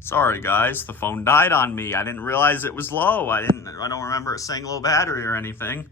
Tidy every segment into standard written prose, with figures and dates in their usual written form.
Sorry guys, the phone died on me. I didn't realize it was low. I don't remember it saying low battery or anything.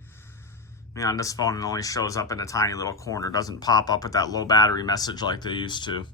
I mean, on this phone it only shows up in a tiny little corner. It doesn't pop up with that low battery message like they used to.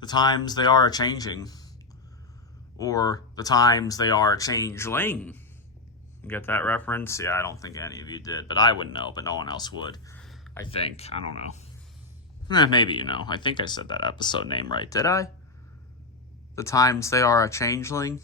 The times they are a-changing. Or the times they are a-changeling. You get that reference? Yeah, I don't think any of you did, but I would know, but no one else would. I think. I don't know. Maybe you know. I think I said that episode name right. Did I? The times they are a-changeling?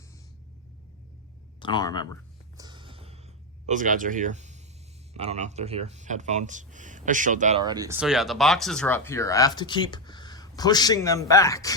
I don't remember. Those guys are here. I don't know. They're here. Headphones. I showed that already. So yeah, the boxes are up here. I have to keep pushing them back.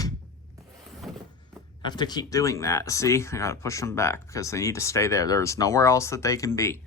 I have to keep doing that. See? I gotta push them back because they need to stay there. There's nowhere else that they can be.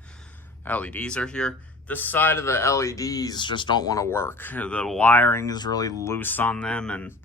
LEDs are here. This side of the LEDs just don't want to work. The wiring is really loose on them and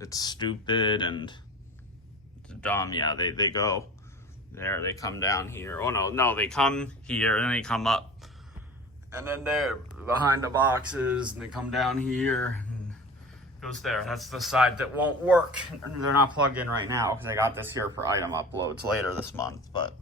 it's stupid and dumb. Yeah, they go there, they come down here. Oh no, they come here and then they come up. And then they're behind the boxes and they come down here and goes there. That's the side that won't work. They're not plugged in right now because I got this here for item uploads later this month, but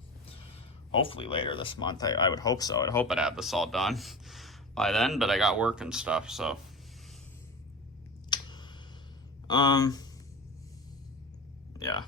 hopefully later this month. I would hope so. I'd hope I'd have this all done by then, but I got work and stuff, so. Yeah.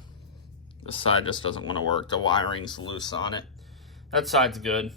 This side just doesn't want to work. The wiring's loose on it. That side's good.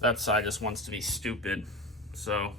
That side just wants to be stupid. So,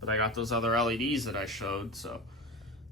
but I got those other LEDs that I showed. So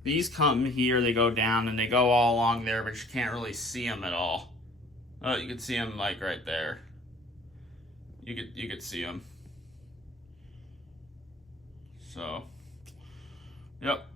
these come here, they go down, and they go all along there, but you can't really see them at all. Oh, you can see them like right there. You could see them. So, yep.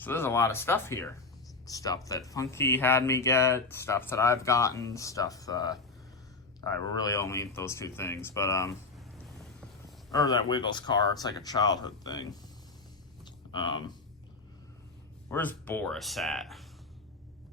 So there's a lot of stuff here. Stuff that Funky had me get, stuff that I've gotten, stuff I really only those two things, but or that Wiggles car, it's like a childhood thing. Where's Boris at?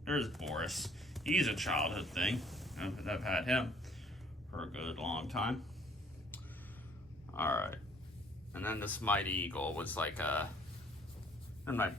There's Boris. He's a childhood thing. I've had him for a good long time. Alright. And then this Mighty Eagle was like a...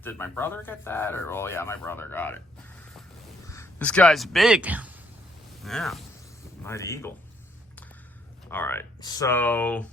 Did my brother get that? Or, well, yeah, my brother got it. This guy's big. Yeah. Mighty Eagle. Alright, so...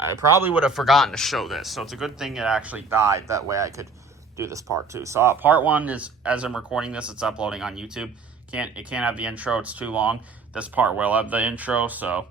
I probably would have forgotten to show this, so it's a good thing it actually died. That way I could do this part two. So part one is, as I'm recording this, it's uploading on YouTube. It can't have the intro, it's too long. This part will have the intro, so...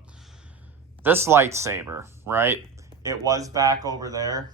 This lightsaber, right? It was back over there.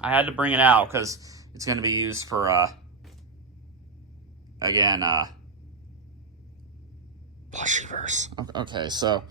I had to bring it out because it's going to be used for, again, Plushyverse. Okay, so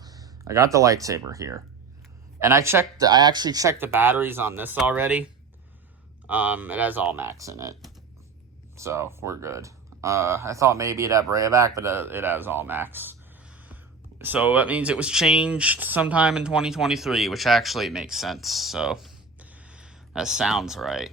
I got the lightsaber here. And I actually checked the batteries on this already. It has all max in it. So, we're good. I thought maybe it'd have Rayovacs, but it has all max. So that means it was changed sometime in 2023, which actually makes sense. So that sounds right.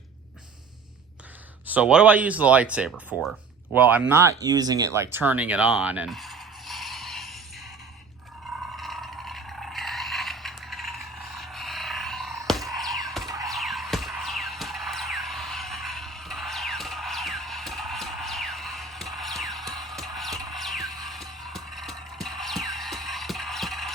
So what do I use the lightsaber for? Well, I'm not using it like turning it on and...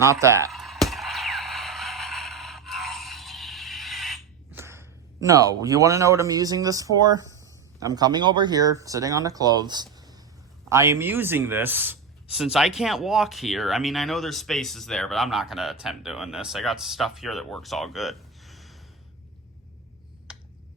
Not that. No, you want to know what I'm using this for? I'm coming over here, sitting on the clothes. I am using this since I can't walk here. I mean, I know there's spaces there, but I'm not going to attempt doing this. I got stuff here that works all good.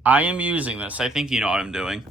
I am using this. I think you know what I'm doing.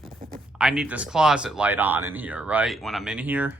I need this closet light on in here, right? When I'm in here.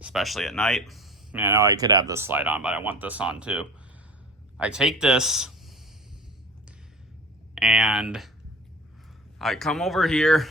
Especially at night. I mean, I know I could have this light on, but I want this on too. I take this and I come over here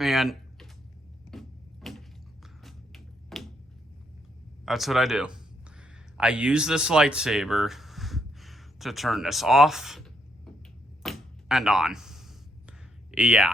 and that's what I do. I use this lightsaber to turn this off and on. Yeah,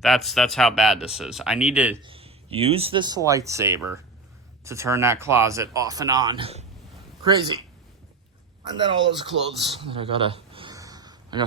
that's how bad this is. I need to use this lightsaber to turn that closet off and on. Crazy. And then all those clothes that I gotta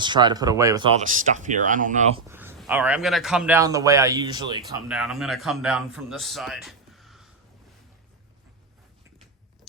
try to put away with all the stuff here. I don't know. All right, I'm gonna come down the way I usually come down. I'm gonna come down from this side.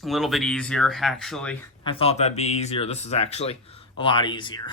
A little bit easier, actually. I thought that'd be easier. This is actually a lot easier.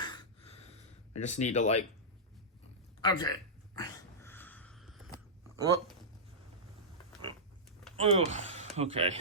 I just need to, like, okay. Whoop. Ooh, okay.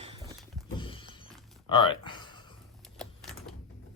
All right.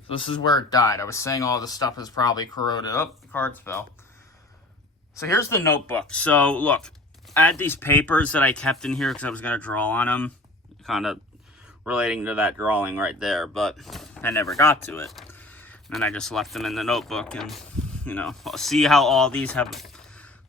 So this is where it died. I was saying all this stuff is probably corroded. Oh, the cards fell. So here's the notebook. So look, I had these papers that I kept in here because I was going to draw on them. Kind of relating to that drawing right there, but I never got to it. And I just left them in the notebook, and, you know, see how all these have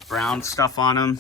brown stuff on them?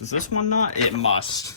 Is this one not? It must.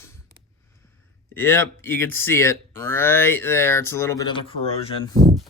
Yep, you can see it right there. It's a little bit of a corrosion.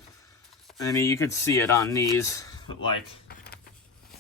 I mean, you could see it on these, like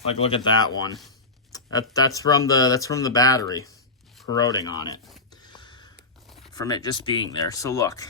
look at that one. That's from the battery corroding on it. From it just being there. So look,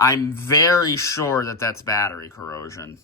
I'm very sure that that's battery corrosion,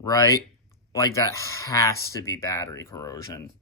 right? Like, that has to be battery corrosion.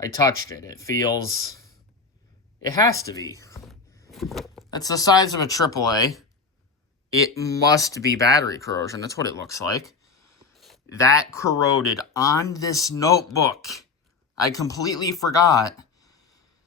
I touched it. It feels, it has to be. That's the size of a AAA. It must be battery corrosion. That's what it looks like. That corroded on this notebook. I completely forgot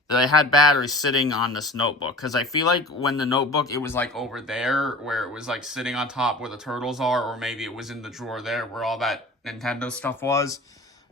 that I had batteries sitting on this notebook, because I feel like when the notebook, it was like over there where it was like sitting on top where the turtles are, or maybe it was in the drawer there where all that Nintendo stuff was.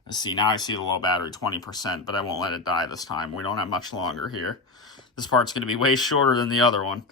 Let's see, now I see the low battery, 20%, but I won't let it die this time. We don't have much longer here. This part's going to be way shorter than the other one.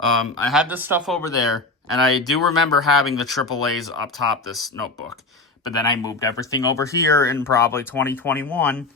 I had this stuff over there, and I do remember having the AAAs up top this notebook. But then I moved everything over here in probably 2021,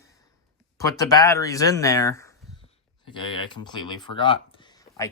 put the batteries in there. Okay, I completely forgot. I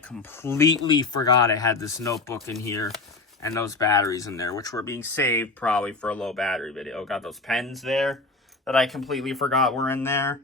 had this notebook in here and those batteries in there, which were being saved probably for a low battery video. Got those pens there that I completely forgot were in there.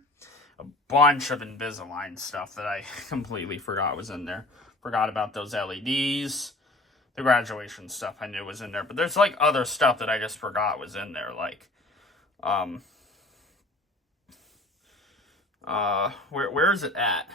A bunch of Invisalign stuff that I completely forgot was in there. Forgot about those LEDs. The graduation stuff I knew was in there. But there's, like, other stuff that I just forgot was in there. Like, where is it at?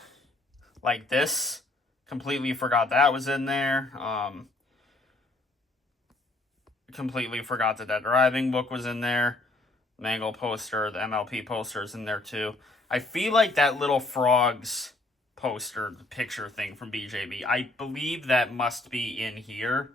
Like this. Completely forgot that was in there. Completely forgot that driving book was in there. Mangle poster, the MLP poster is in there too. I feel like that little frogs poster, the picture thing from BJB, I believe that must be in here.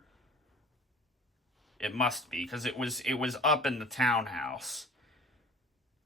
It must be, because it was up in the townhouse.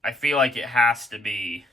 I feel like it has to be.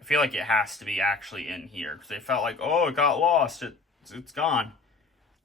I feel like it has to be actually in here, because they felt like, oh, it got lost. It's gone.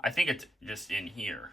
I think it's just in here.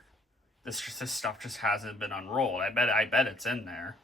This stuff just hasn't been unrolled. I bet it's in there.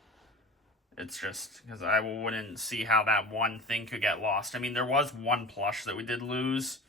It's just because I wouldn't see how that one thing could get lost. I mean, there was one plush that we did lose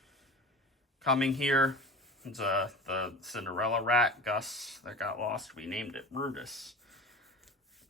coming here. It's the Cinderella rat, Gus, that got lost. We named it Brutus.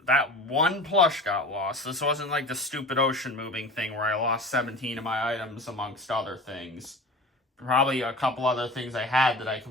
That one plush got lost. This wasn't like the stupid ocean moving thing where I lost 17 of my items amongst other things. Probably a couple other things I had that I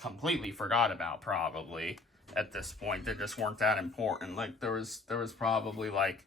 completely forgot about, probably, at this point. They just weren't that important. Like, there was probably, like,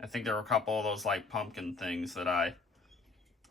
I think there were a couple of those, like, pumpkin things that I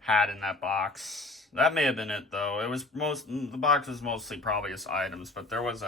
had in that box. That may have been it, though. The box was mostly probably just items, but there was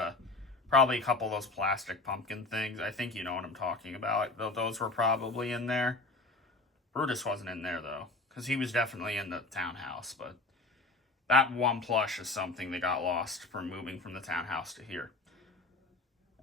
probably a couple of those plastic pumpkin things. I think you know what I'm talking about. Those were probably in there. Brutus wasn't in there, though, because he was definitely in the townhouse, but that one plush is something that got lost from moving from the townhouse to here.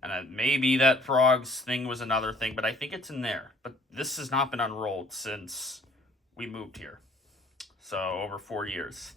And maybe that frogs thing was another thing, but I think it's in there. But this has not been unrolled since we moved here. So, over 4 years.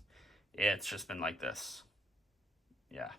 It's just been like this. Yeah.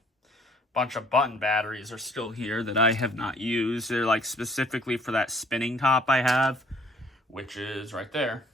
Bunch of button batteries are still here that I have not used. They're, like, specifically for that spinning top I have, which is right there.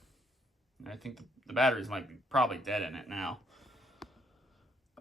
And I think the batteries might be probably dead in it now.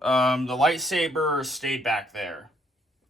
The lightsaber stayed back there.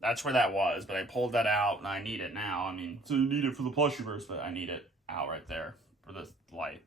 That's where that was, but I pulled that out, and I need it now. I mean, so I need it for the plushiverse, but I need it out right there for the light.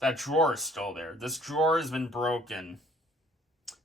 That drawer is still there. This drawer has been broken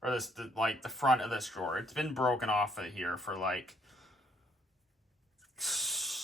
or like the front of this drawer. It's been broken off of here for like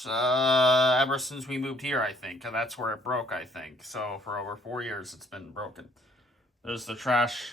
ever since we moved here, I think. That's where it broke, I think. So for over 4 years, it's been broken. There's the trash,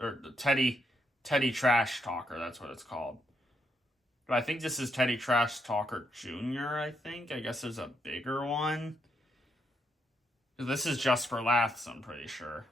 or the Teddy Trash Talker. That's what it's called. But I think this is Teddy Trash Talker Jr., I think. I guess there's a bigger one. This is just for laughs, I'm pretty sure.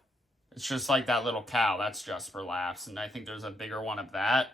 It's just like that little cow. That's just for laughs. And I think there's a bigger one of that.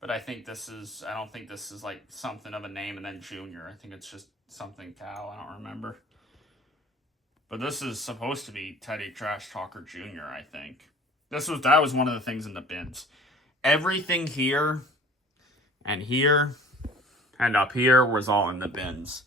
But I think this is, I don't think this is like something of a name and then Junior. I think it's just something cow. I don't remember. But this is supposed to be Teddy Trash Talker Jr., I think. That was one of the things in the bins. Everything here and here and up here was all in the bins.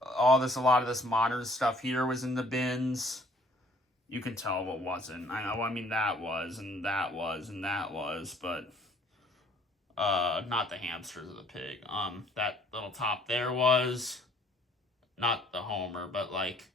A lot of this modern stuff here was in the bins. You can tell what wasn't. I mean, that was, and that was, and that was, but not the hamsters or the pig. That little top there was not the Homer, but like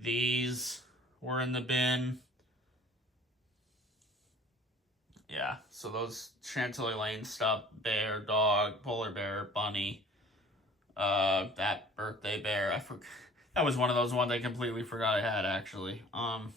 these were in the bin. Yeah, so those Chantilly Lane stuff, bear, dog, polar bear, bunny, that birthday bear, that was one of those ones I completely forgot I had, actually. And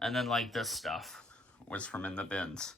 then, like, this stuff was from in the bins.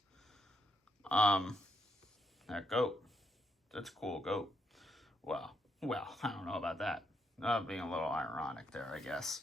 That goat. That's a cool goat. Well, I don't know about that. Being a little ironic there, I guess.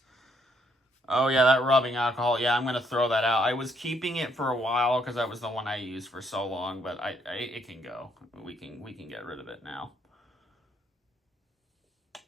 Oh, yeah, that rubbing alcohol. Yeah, I'm going to throw that out. I was keeping it for a while because that was the one I used for so long, but it can go. We can get rid of it now.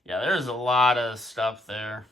Yeah, there's a lot of stuff there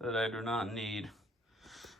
that I do not need.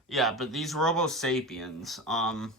Yeah, but these Robo Sapiens, I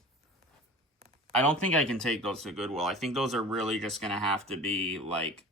don't think I can take those to Goodwill. I think those are really just going to have to be, like,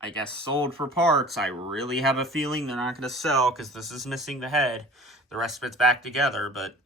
I guess, sold for parts. I really have a feeling they're not going to sell because this is missing the head. The rest of it's back together, but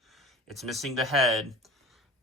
it's missing the head.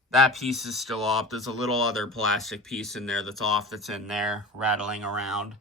That piece is still off. There's a little other plastic piece in there that's off that's in there, rattling around.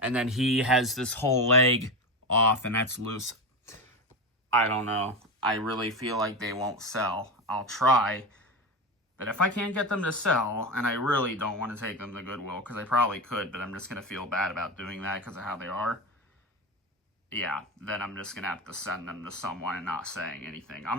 And then he has this whole leg off, and that's loose. I don't know. I really feel like they won't sell. I'll try. But if I can't get them to sell, and I really don't want to take them to Goodwill, because I probably could, but I'm just going to feel bad about doing that because of how they are. Yeah, then I'm just going to have to send them to someone and not saying anything. I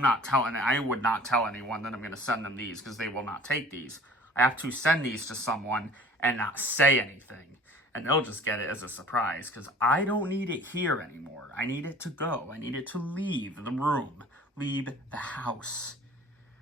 would not tell anyone that I'm going to send them these because they will not take these. I have to send these to someone and not say anything. And they'll just get it as a surprise because I don't need it here anymore. I need it to go. I need it to leave the room, leave the house.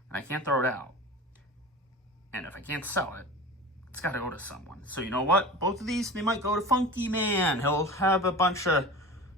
And I can't throw it out. And if I can't sell it, it's got to go to someone. So you know what? Both of these, they might go to Funky Man. He'll have a bunch of,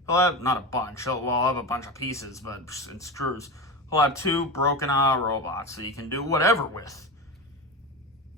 not a bunch, he'll have a bunch of pieces, but and screws. He'll have 2 broken robots that he can do whatever with.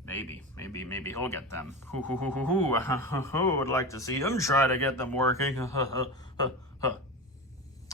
Maybe he'll get them. Would like to see him try to get them working.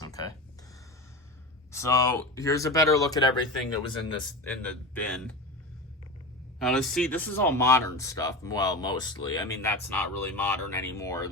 Okay. So here's a better look at everything that was in the bin. Now let's see, this is all modern stuff. Well, mostly. I mean, that's not really modern anymore. I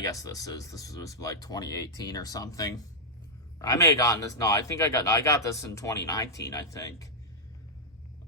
guess this was like 2018 or something. I may have gotten this. No, I think I got this in 2019. I think.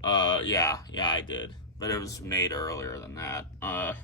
Yeah, I did. But it was made earlier than that.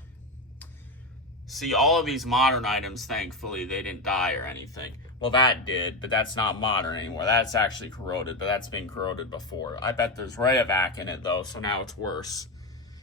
See, all of these modern items, thankfully, they didn't die or anything. Well, that did, but that's not modern anymore. That's actually corroded, but that's been corroded before. I bet there's Rayovac in it, though, so now it's worse.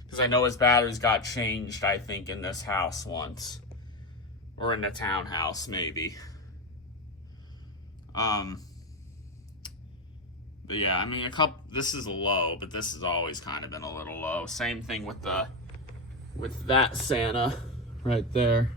Because I know his batteries got changed, I think, in this house once. Or in the townhouse, maybe. But yeah, I mean, this is a low, but this has always kind of been a little low. Same thing with that Santa right there.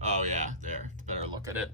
Oh yeah, there. Better look at it.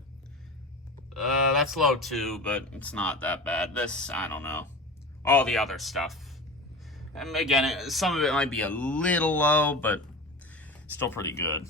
That's low too, but it's not that bad. This, I don't know. All the other stuff. And again, some of it might be a little low, but still pretty good.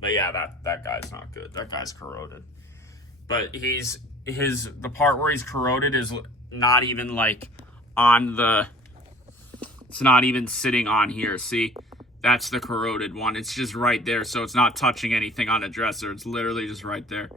But yeah, that guy's not good. That guy's corroded. But the part where he's corroded is not even like on it's not even sitting on here. See? That's the corroded one. It's just right there, so it's not touching anything on the dresser. It's literally just right there.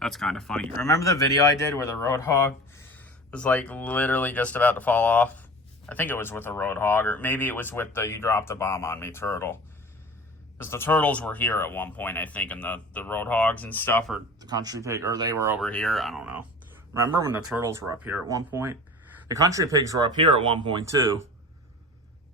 That's kind of funny. Remember the video I did where the Roadhog was like literally just about to fall off. I think it was with a Roadhog, or maybe it was with the You Dropped the Bomb on Me turtle. Because the turtles were here at one point, I think, and the Roadhogs and stuff, or the Country Pig, or they were over here. I don't know. Remember when the turtles were up here at one point? The Country Pigs were up here at one point, too.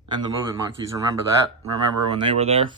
And the Moving Monkeys, remember that? Remember when they were there?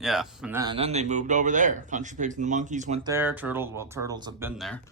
Yeah, and then they moved over there. Country Pigs and the Monkeys went there. Turtles have been there.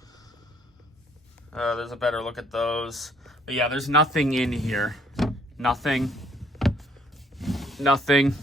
There's a better look at those. But yeah, there's nothing in here. Nothing. Nothing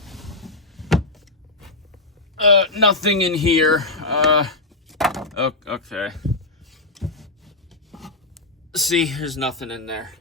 in here. Okay. See, there's nothing in there.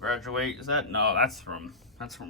Graduate, is that? No, that's from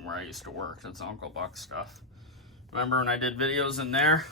where I used to work. That's Uncle Buck stuff. Remember when I did videos in there?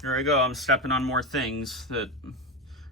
Here I go, I'm stepping on more things that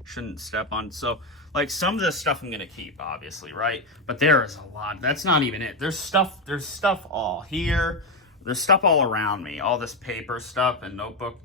shouldn't step on. So, like, some of this stuff I'm gonna keep, obviously, right? But there is a lot. That's not even it. There's stuff all here. There's stuff all around me. All this paper stuff and notebook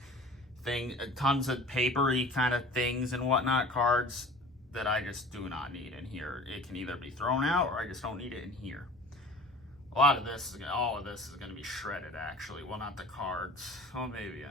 thing, tons of papery kind of things and whatnot, cards that I just do not need in here. It can either be thrown out or I just don't need it in here. All of this is going to be shredded, actually. Well, not the cards. Well, maybe.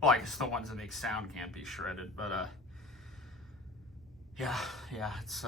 Well, I guess the ones that make sound can't be shredded, but yeah, it's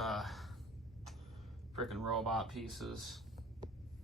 freaking robot pieces.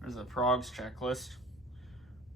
There's a Progs checklist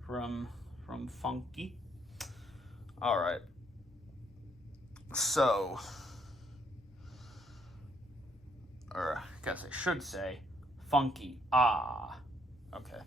from Funky. All right. So, or I guess I should say Funky. Okay.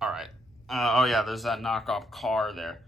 All right. Oh yeah, there's that knockoff car there.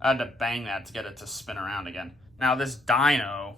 I had to bang that to get it to spin around again. Now this dyno,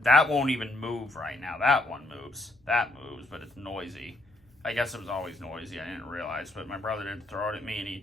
that won't even move right now. That one moves. That moves, but it's noisy. I guess it was always noisy. I didn't realize, but my brother didn't throw it at me, and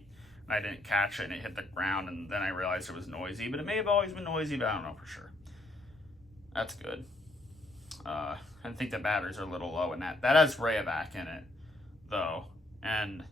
I didn't catch it, and it hit the ground, and then I realized it was noisy. But it may have always been noisy, but I don't know for sure. That's good. I think the batteries are a little low in that. That has Rayovac in it, though. And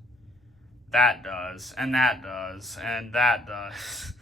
that does, and that does, and that does.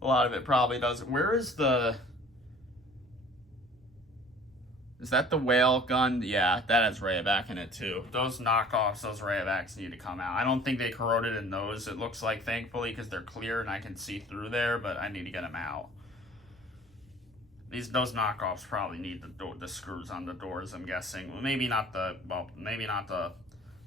A lot of it probably does. Where is the... Is that the whale gun? Yeah, that has Rayovac in it, too. Those knockoffs, those Rayovacs need to come out. I don't think they corroded in those, it looks like, thankfully, because they're clear and I can see through there, but I need to get them out. Those knockoffs probably need the screws on the doors, I'm guessing. Well, maybe not the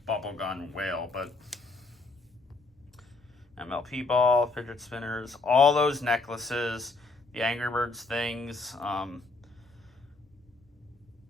bubble gun whale, but MLP ball, fidget spinners, all those necklaces, the Angry Birds things.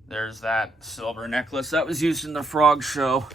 There's that silver necklace that was used in the Frog Show.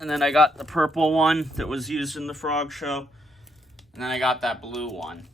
And then I got the purple one that was used in the Frog Show. And then I got that blue one.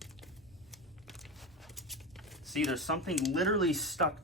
See, there's something literally stuck.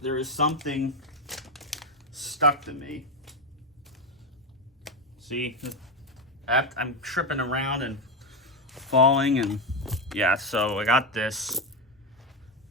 There is something stuck to me. See, I'm tripping around and falling, and yeah, so I got this.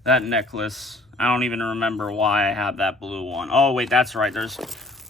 That necklace. I don't even remember why I have that blue one. Oh, wait, that's right. There's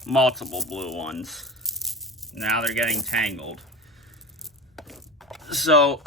multiple blue ones. Now they're getting tangled. So,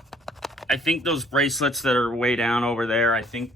I think those bracelets that are way down over there, I think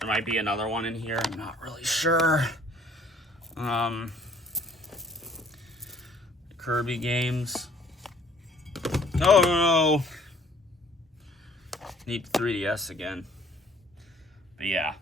there might be another one in here. I'm not really sure. Kirby games. Oh, no. Need 3DS again. But yeah,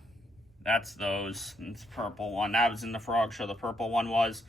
that's those. It's purple one. That was in the Frog Show. The purple one was.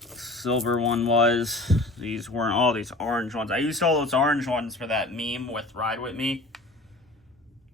Silver one was. These weren't all these orange ones. I used all those orange ones for that meme with Ride With Me.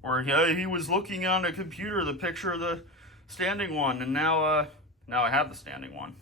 Where he was looking on a computer, the picture of the standing one. And now I have the standing one.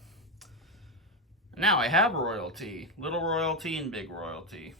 Now I have royalty. Little royalty and big royalty.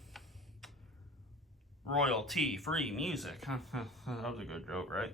Royalty, free music. That was a good joke, right?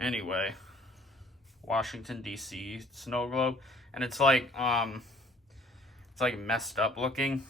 Anyway, Washington D.C. snow globe, and it's like messed up looking.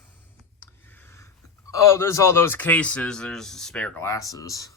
Oh, there's all those cases. There's spare glasses.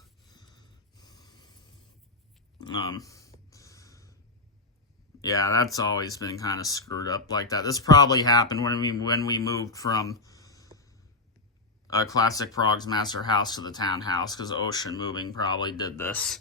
Yeah, that's always been kind of screwed up like that. This probably happened when we moved from Classic Prog's Master House to the townhouse, because Ocean Moving probably did this.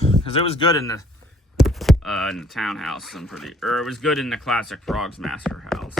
Because it was good in the townhouse, it was good in the Classic Prog's Master House.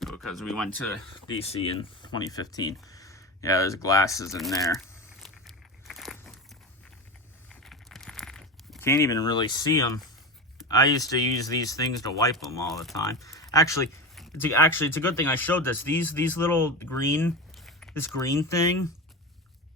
Because we went to DC in 2015. Yeah, there's glasses in there. Can't even really see them. I used to use these things to wipe them all the time. Actually, it's a good thing I showed this. These little green, this green thing,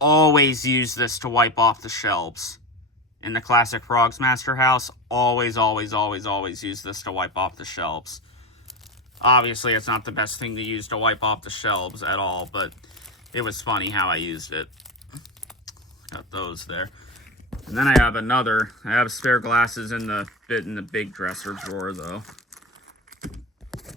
always use this to wipe off the shelves. In the Classic Prog's Master House, always use this to wipe off the shelves. Obviously, it's not the best thing to use to wipe off the shelves at all, but it was funny how I used it. Got those there. And then I have spare glasses in the big dresser drawer, though.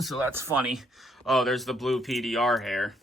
So that's funny. Oh, there's the blue PDR hair.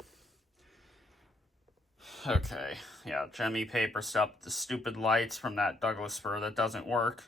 Okay. Yeah, Jemmy paper stuff. The stupid lights from that Douglas spur that doesn't work.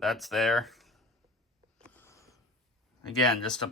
That's there. Again, just a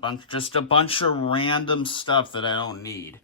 bunch of random stuff that I don't need.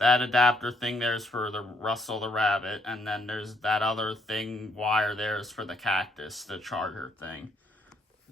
That adapter thing there's for the Russell the Rabbit, and then there's that other thing wire there's for the cactus, the charger thing.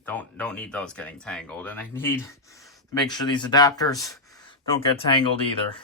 Don't need those getting tangled, and I need to make sure these adapters don't get tangled either.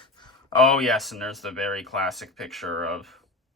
Oh yes, and there's the very classic picture of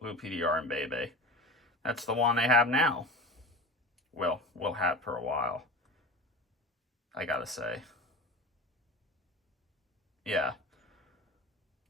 Blue PDR and Bebe. That's the one I have now. Well, we'll have for a while, I gotta say. Yeah.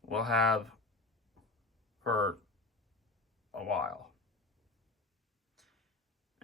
We'll have for a while.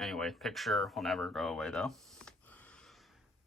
Anyway, picture will never go away, though.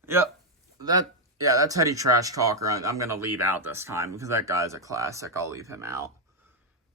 Yep. That's Heady Trash Talker. I'm going to leave out this time because that guy's a classic. I'll leave him out.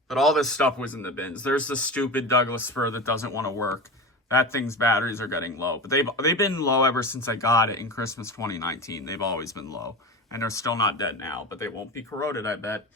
But all this stuff was in the bins. There's the stupid Douglas spur that doesn't want to work. That thing's batteries are getting low. But they've been low ever since I got it in Christmas 2019. They've always been low. And they're still not dead now. But they won't be corroded, I bet.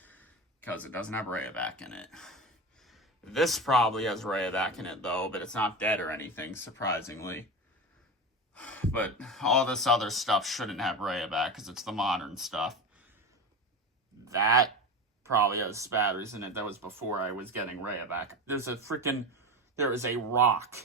Because it doesn't have Rayovac in it. This probably has Rayovac in it, though. But it's not dead or anything, surprisingly. But all this other stuff shouldn't have Rayovac because it's the modern stuff. That probably has batteries in it. That was before I was getting Rayovac. There is a rock.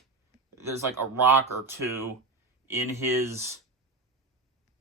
There's like a rock or two in his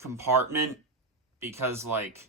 compartment because like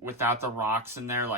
without the rocks in there,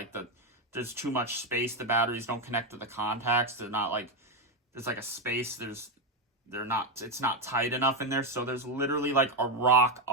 there's too much space. The batteries don't connect to the contacts. They're not like, there's like a space. It's not tight enough in there. So there's literally like a rock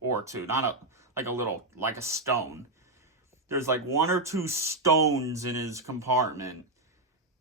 or two, not like a stone. There's like one or two stones in his compartment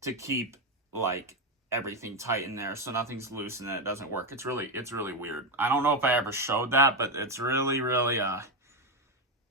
to keep like everything tight in there, so nothing's loose and then it doesn't work. It's really weird. I don't know if I ever showed that, but it's really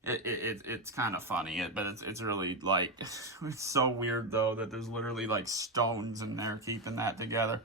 it's kind of funny. But it's really like it's so weird though that there's literally like stones in there keeping that together.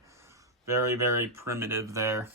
Very, very primitive there.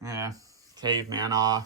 Yeah, caveman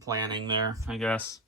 planning there, I guess.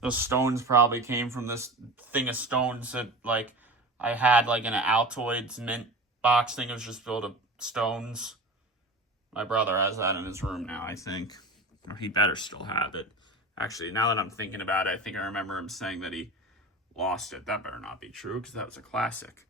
Those stones probably came from this thing of stones that like I had like in an Altoids mint box thing. It was just filled of stones. My brother has that in his room now, I think. Or he better still have it. Actually, now that I'm thinking about it, I think I remember him saying that he lost it. That better not be true, because that was a classic.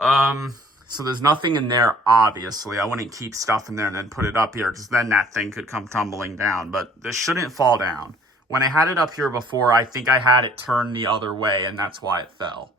So there's nothing in there, obviously. I wouldn't keep stuff in there and then put it up here, because then that thing could come tumbling down. But this shouldn't fall down. When I had it up here before, I think I had it turned the other way, and that's why it fell.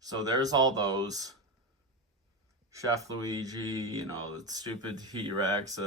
So there's all those. Chef Luigi, the stupid T-Rex.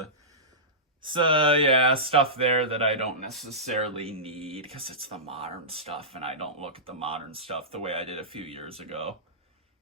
So, yeah, stuff there that I don't necessarily need because it's the modern stuff, and I don't look at the modern stuff the way I did a few years ago.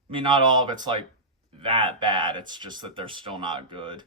I mean, not all of it's, like, that bad. It's just that they're still not good.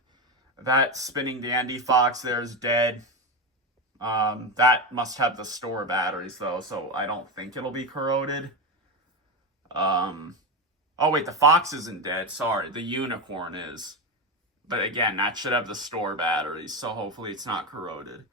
That spinning dandy fox there is dead. That must have the store batteries, though, so I don't think it'll be corroded. Oh, wait, the fox isn't dead. Sorry, the unicorn is. But again, that should have the store batteries, so hopefully it's not corroded.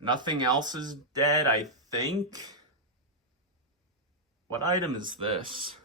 Nothing else is dead, I think. What item is this?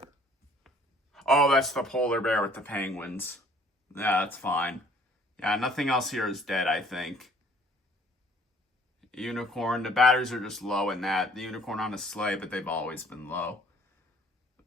Oh, that's the polar bear with the penguins. Yeah, that's fine. Yeah, nothing else here is dead, I think. Unicorn, the batteries are just low in that. The unicorn on a sleigh, but they've always been low.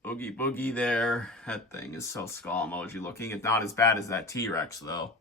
Oogie Boogie there. That thing is so skull emoji looking. It's not as bad as that T-Rex, though.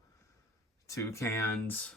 Toucans.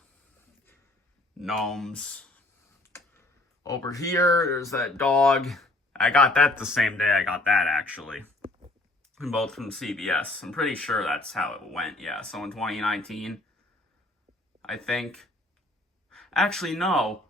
Gnomes. Over here, there's that dog. I got that the same day I got that, actually. Both from CVS. I'm pretty sure that's how it went, yeah. So in 2019, I think. Actually, no.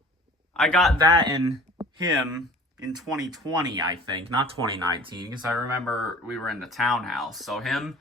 I got that and him in 2020, I think. Not 2019, because I remember we were in the townhouse. So him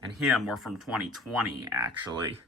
and him were from 2020, actually.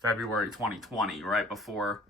February 2020, right before,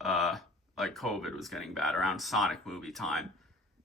like, COVID was getting bad, around Sonic movie time.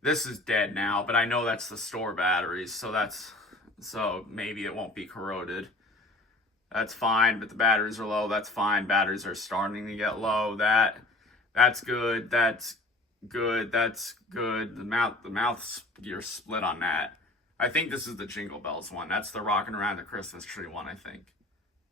This is dead now, but I know that's the store batteries, so maybe it won't be corroded. That's fine, but the batteries are low. That's fine. Batteries are starting to get low. That's good. That's good. That's good. The mouth gear split on that. I think this is the Jingle Bells one. That's the Rockin' Around the Christmas Tree one, I think.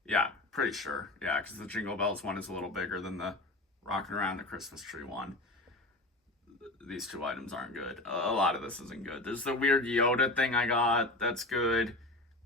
Yeah, pretty sure. Yeah, because the Jingle Bells one is a little bigger than the Rockin' Around the Christmas Tree one. These two items aren't good. A lot of this isn't good. There's the weird Yoda thing I got. That's good.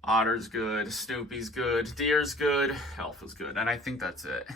Otter's good. Snoopy's good. Deer's good. Elf is good. And I think that's it.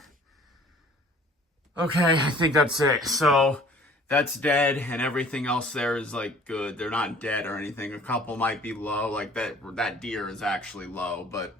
Okay, I think that's it. So that's dead, and everything else there is like good. They're not dead or anything. A couple might be low. Like that deer is actually low, but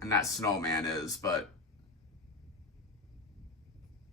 and that snowman is, but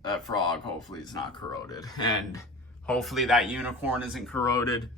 that frog hopefully is not corroded. And hopefully that unicorn isn't corroded.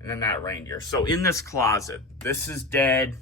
And then that reindeer. So in this closet, this is dead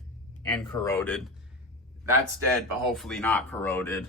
and corroded. That's dead, but hopefully not corroded.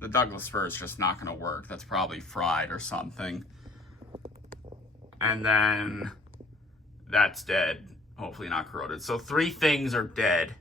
The Douglas fir is just not going to work. That's probably fried or something. And then that's dead. Hopefully not corroded. So 3 things are dead.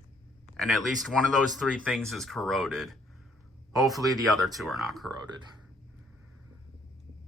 And at least one of those 3 things is corroded. Hopefully the other 2 are not corroded.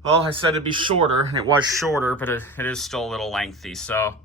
Well, I said it'd be shorter, and it was shorter, but it is still a little lengthy. So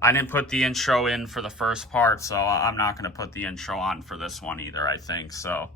I didn't put the intro in for the first part, so I'm not going to put the intro on for this one either, I think. So,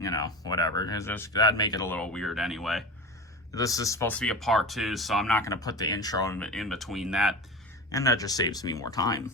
you know, whatever. That'd make it a little weird anyway. This is supposed to be a part 2, so I'm not going to put the intro in between that. And that just saves me more time.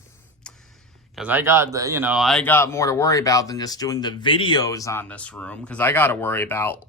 Because I got more to worry about than just doing the videos on this room. Because I got to worry about,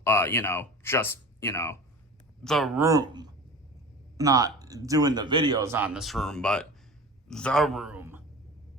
the room. Not doing the videos on this room, but the room.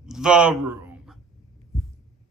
The room.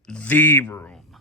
The room.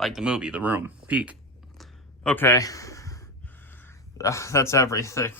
Like the movie, The Room. Peak. Okay. That's everything.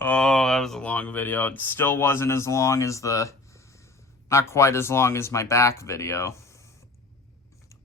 Oh, that was a long video. It still wasn't as long as not quite as long as my back video.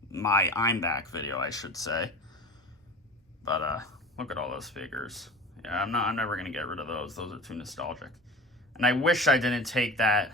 My I'm back video, I should say. But, look at all those figures. Yeah, I'm never going to get rid of those. Those are too nostalgic. And I wish I didn't take that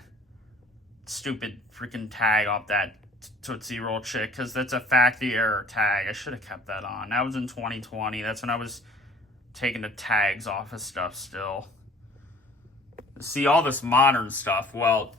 stupid freaking tag off that Tootsie Roll chick, because that's a factory error tag. I should have kept that on. That was in 2020. That's when I was taking the tags off of stuff still. See, all this modern stuff. Well,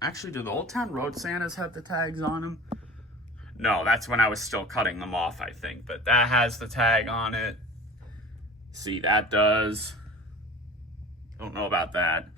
actually, do the Old Town Road Santas have the tags on them? No, that's when I was still cutting them off, I think. But that has the tag on it. See, that does. Don't know about that.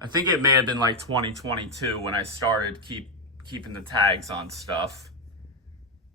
I think it may have been like 2022 when I started keeping the tags on stuff.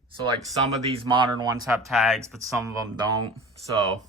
So, like, some of these modern ones have tags, but some of them don't. So,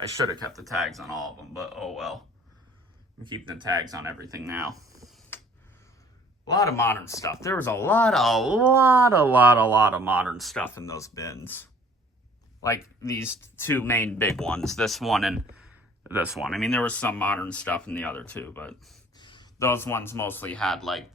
I should have kept the tags on all of them, but oh well. I'm keeping the tags on everything now. A lot of modern stuff. There was a lot of modern stuff in those bins. Like these 2 main big ones, this one and this one. I mean, there was some modern stuff in the other 2, but those ones mostly had like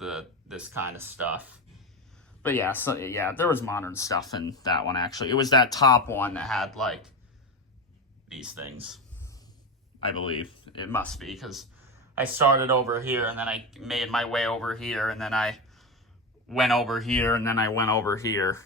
this kind of stuff. But yeah, so yeah, there was modern stuff in that one actually. It was that top one that had like these things. I believe it must be, because I started over here and then I made my way over here and then I went over here and then I went over here.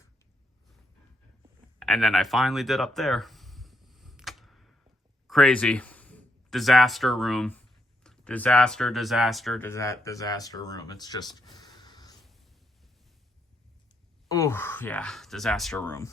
And then I finally did up there. Crazy. Disaster room. Disaster room. It's just, oh yeah, disaster room.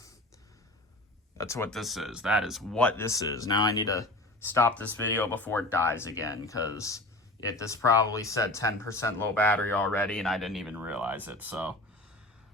That's what this is. That is what this is. Now I need to stop this video before it dies again, because this probably said 10% low battery already and I didn't even realize it. So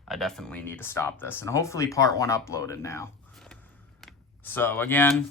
I definitely need to stop this, and hopefully part 1 uploaded now. So again,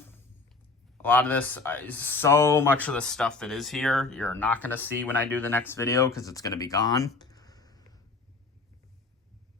a lot of this, so much of the stuff that is here, you're not going to see when I do the next video because it's going to be gone.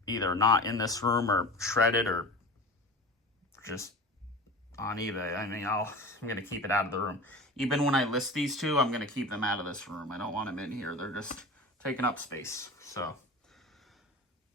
Either not in this room or shredded or just on eBay. I mean, I'm going to keep it out of the room. Even when I list these two, I'm going to keep them out of this room. I don't want them in here. They're just taking up space. So,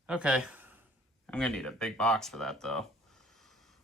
okay. I'm going to need a big box for that, though.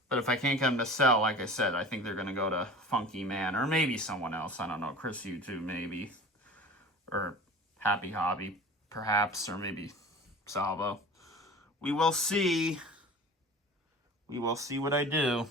But if I can't get them to sell, like I said, I think they're going to go to Funky Man or maybe someone else. I don't know. Chris YouTube, maybe. Or Happy Hobby, perhaps. Or maybe Salvo. We will see. We will see what I do.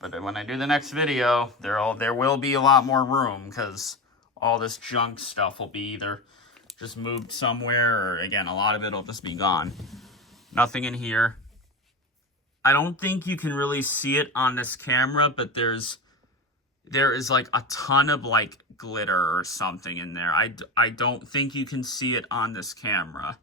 But when I do the next video, there will be a lot more room, because all this junk stuff will be either just moved somewhere, or again, a lot of it will just be gone. Nothing in here. I don't think you can really see it on this camera, but there is like a ton of like glitter or something in there. I don't think you can see it on this camera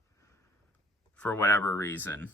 for whatever reason.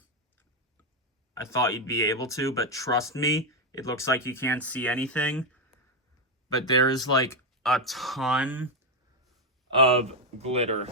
I thought you'd be able to, but trust me, it looks like you can't see anything. But there is like a ton of glitter.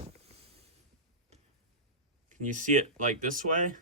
Can you see it like this way?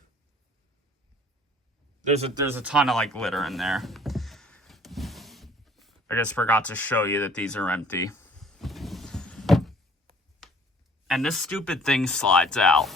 There's a ton of like glitter in there. I just forgot to show you that these are empty. And this stupid thing slides out.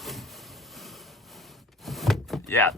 Yeah,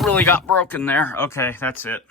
really got broken there. Okay, that's it.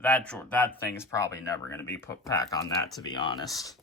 That thing's probably never going to be put back on that, to be honest.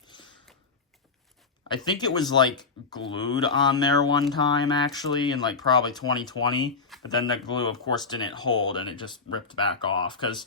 I think it was like glued on there one time, actually, in like probably 2020. But then the glue, of course, didn't hold, and it just ripped back off, because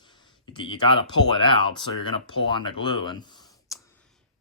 you got to pull it out, so you're going to pull on the glue, and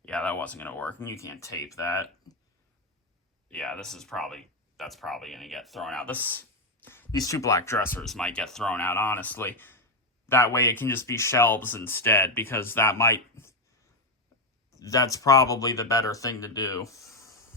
yeah, that wasn't going to work, and you can't tape that. Yeah, that's probably going to get thrown out. These two black dressers might get thrown out, honestly. That way it can just be shelves instead, because that's probably the better thing to do.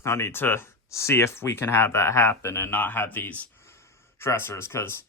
I need to see if we can have that happen and not have these dressers, because,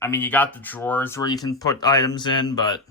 I mean, you got the drawers where you can put items in, but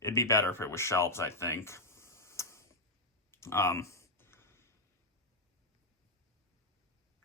it'd be better if it was shelves, I think.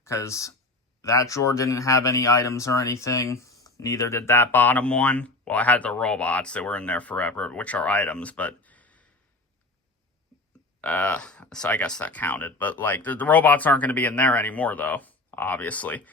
Because that drawer didn't have any items or anything. Neither did that bottom one. Well, I had the robots that were in there forever, which are items, but so I guess that counted. But like the robots aren't going to be in there anymore, though, obviously.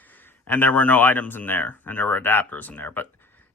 And there were no items in there, and there were adapters in there. But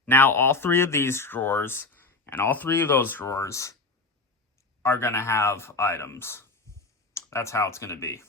now all three of these drawers and all three of those drawers are going to have items. That's how it's going to be.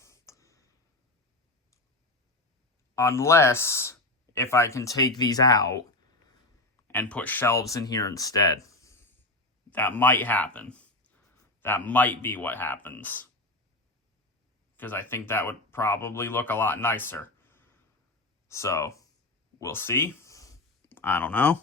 Unless if I can take these out and put shelves in here instead. That might happen. That might be what happens. Because I think that would probably look a lot nicer. So, we'll see. I don't know.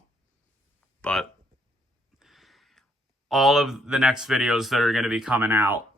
But all of the next videos that are going to be coming out,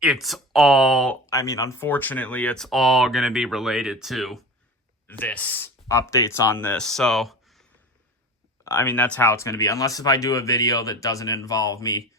it's all, I mean, unfortunately, it's all going to be related to this, updates on this. So, I mean, that's how it's going to be. Unless if I do a video that doesn't involve me,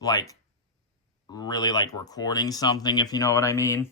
like, really, like, recording something, if you know what I mean.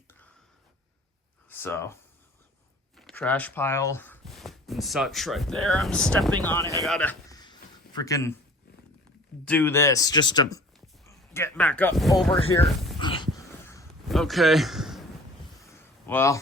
So, trash pile and such right there. I'm stepping on it. I gotta freaking do this just to get back up over here. Okay. Well,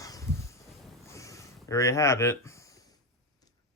there you have it.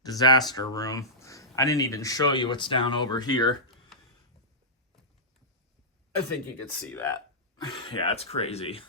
Disaster room. I didn't even show you what's down over here. I think you could see that. Yeah, it's crazy.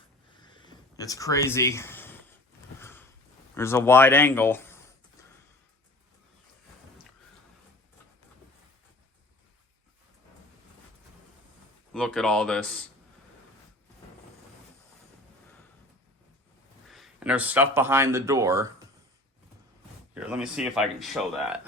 It's crazy. There's a wide angle. Look at all this. And there's stuff behind the door. Here, let me see if I can show that.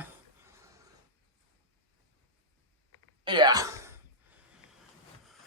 Yeah.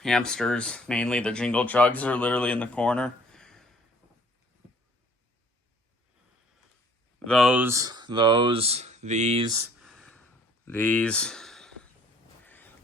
Hamsters, mainly the jingle jugs, are literally in the corner. These,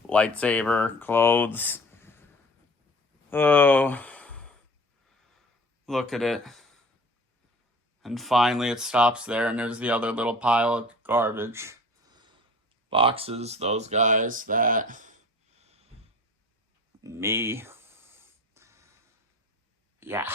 lightsaber, clothes. Oh, look at it. And finally it stops there, and there's the other little pile of garbage. Boxes, those guys, that. Me. Yeah,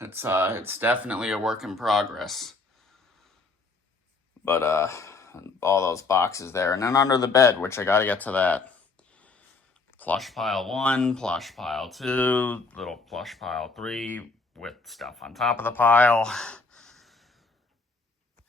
it's definitely a work in progress. But all those boxes there, and then under the bed, which I gotta get to that. Plush pile 1, plush pile 2, little plush pile 3 with stuff on top of the pile.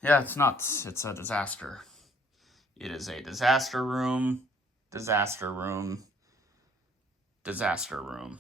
Yeah, it's nuts. It's a disaster. It is a disaster room, disaster room, disaster room.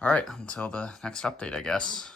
All right, until the next update, I guess.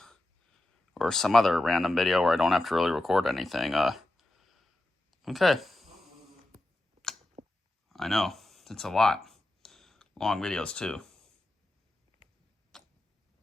Or some other random video where I don't have to really record anything. Okay. I know, it's a lot. Long videos, too.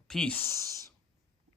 Peace.